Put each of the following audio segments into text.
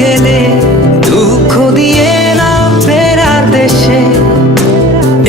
গেলে দুঃখ দিয়ে না ফেরার দেশে,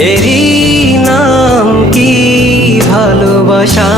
এরই নাম কি ভালোবাসা?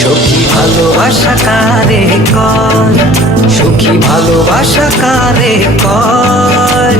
সখী ভালোবাসা কারে কয়, সখী ভালোবাসা কারে কয়?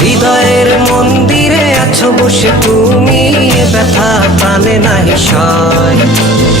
হৃদয়ের মন্দিরে আছো বসে তুমি, ব্যথা প্রাণে নাহি সয়।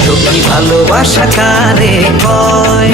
সখী ভালোবাসা কারে কয়,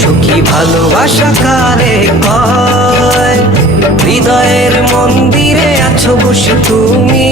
সখী ভালোবাসা কারে কয়? হৃদয়ের মন্দিরে আছো বসে তুমি,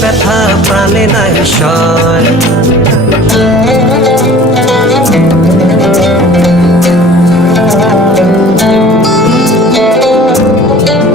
ব্যথা প্রাণে নাহি সয়।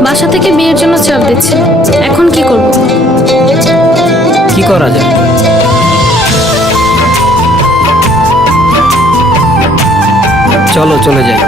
বাসা থেকে বিয়ের জন্য চাপ দিচ্ছে, এখন কি করব? কি করা যায়? চলো চলে যাই।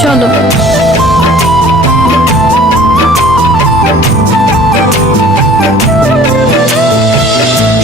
চলো।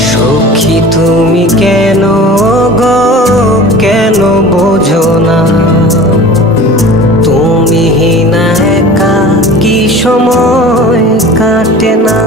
সখী তুমি কেন গো, কেন বোঝো না? তুমি না একা কি সময় কাটে না?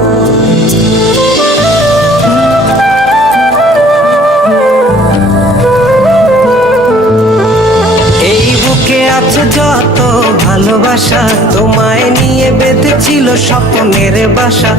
এই বুকে আছে যত ভালোবাসা, তোমায় নিয়ে বেঁধেছিল স্বপ্নের বাসা।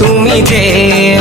তুমি যে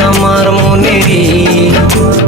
আমার মনেরই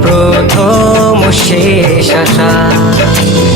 প্রথম শেষ আশা।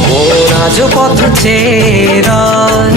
মন আজ পথ চেয়ে রয়,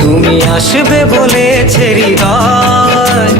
তুমি আসবে বলেছে হৃদয়।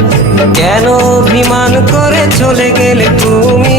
কেন অভিমান করে চলে গেলে তুমি,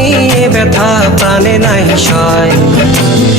ব্যথা প্রাণে নাই সয়।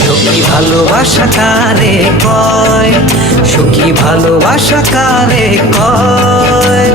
সখী ভালোবাসা কারে কয়, সখী ভালোবাসা কারে কয়?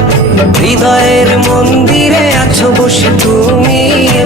হৃদয়ের মন্দিরে আছো বসে তুমি,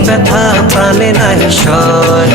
ব্যথা প্রাণে নাই সয়।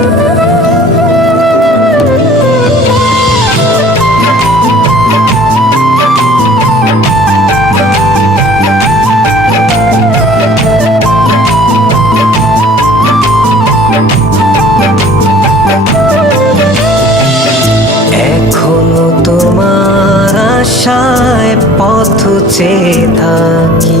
এখনো তোমার আশায় পথ চেয়ে থাকি,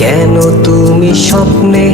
কেন তুমি স্বপ্নে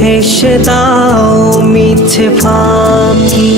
হেসে দাও মিছে ফাঁকি?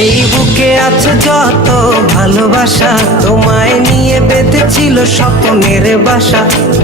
এই বুকে আছে যত ভালোবাসা, তোমায় নিয়ে বেঁধেছিল স্বপ্নের বাসা।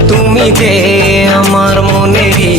তুমি যে আমার মনেরই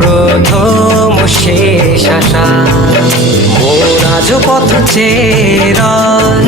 প্রথম শেষ আশা। মন আজ পথ চেয়ে রয়,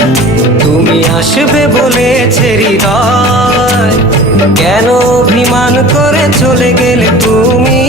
তুমি আসবে বলেছে হৃদয়। কেন অভিমান করে চলে গেলে তুমি,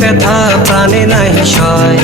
ব্যথা প্রাণে নাই সয়।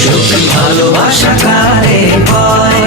সখী ভালোবাসা কারে কয়,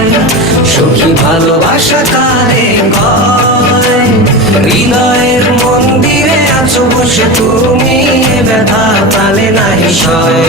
সখী ভালোবাসা কারে কয়? হৃদয়ের মন্দিরে আছো বসে তুমি, ব্যথা প্রাণে নাই সয়।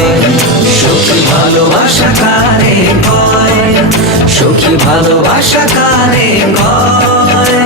সখী ভালোবাসা কারে কয়, সখী ভালোবাসা কারে কয়?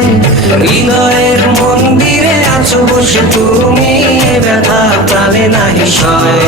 হৃদয়ের মন্দিরে আছো বসে তুমি, ব্যথা প্রাণে নাই সয়।